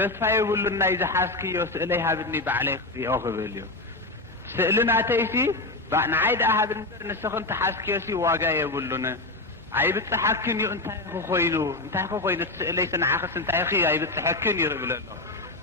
تسفى يقول لنا إذا حاسكي سئلي هابني بعلي خفي أو خبليو سئلنا تيسي بعد عيد أهاب نسخن تحاسكي واقع يقول لنا عيب تحكني أنت خوينو سئلي سنعخس أنت أخي عيب تحكني ربل الله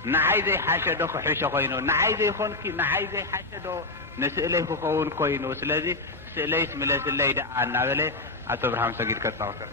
نعايزي حاشدو خحوش خوينو نعايزي خونكي نعايزي حاشدو نسئلي خون خوينو سلازي سئلي سملاس اللي دعانا غلي عطو برحام ساقيد كتاوكر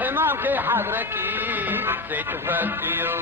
حمامك حضركي زيت فاتيو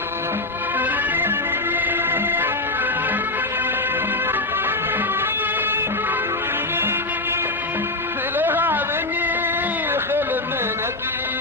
سلها بني خل منكي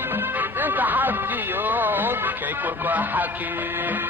انت حسيو كي كركو حكي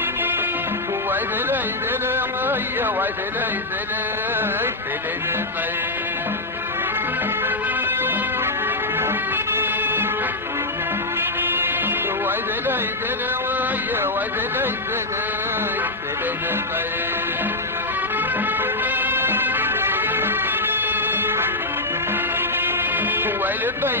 والبي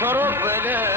فرق بلا